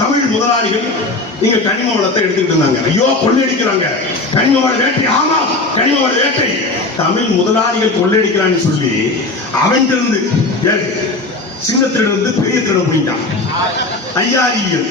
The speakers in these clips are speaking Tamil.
தமிழ் முதலாளிகள் நீங்க கனிம வளத்தை எடுத்துக்கிட்டு இருந்தாங்க. ஐயோ கொள்ளையடிக்கிறாங்க, கனிம வள வேட்டை. ஆமா, கனிம வள வேட்டை. தமிழ் முதலாளிகள் கொள்ளையடிக்கிறான்னு சொல்லி அவன் இருந்து சிங்கத்திலிருந்து பெரிய திருடம் புரிஞ்சான். IREL,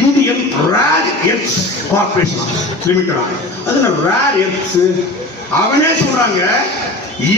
Indian rare earths corporation limited. அதுல ரேர் எர்த்ஸ் அவனே சொல்றாங்க,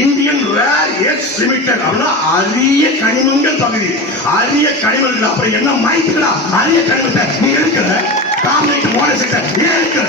இந்தியன் ரேர் எர்த்ஸ் லிமிடெட் அப்படின்னா அரிய கனிமங்கள் பகுதி, அரிய கனிமங்கள். அப்புறம் என்ன மாய்த்துக்கடா அரிய கனிமத்தை நீ எடுக்கல, கார்பரேட் மோனோசைட் ஏன் எடுக்கல?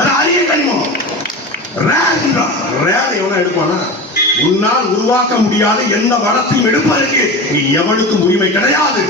அது அரிய கனிமம். ரேர் எவனா எடுப்பானா? உன்னால் உருவாக்க முடியாத எந்த வளத்தையும் எடுப்பதற்கு எவனுக்கும் உரிமை கிடையாது.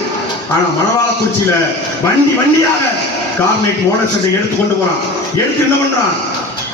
ஆனா மணவாளக்குறிச்சியில வண்டி வண்டியாக கார்பரேட் மோனோசைட்டை எடுத்துக்கொண்டு போறான். எடுத்து என்ன பண்றான்?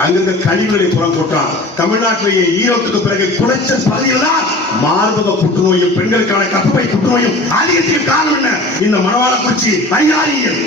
அங்கிருந்த கழிவுகளை புறம் போட்டான். தமிழ்நாட்டிலேயே ஈரோட்டுக்கு பிறகு குடைச்சல் பகுதியில் தான் மார்பக புற்றுநோயும் பெண்களுக்கான கர்ப்பப்பை புற்றுநோயும் அதிகத்துக்கு காரணம் என்ன? இந்த மணவாளக்குறிச்சி ஐஆர்இஎல்.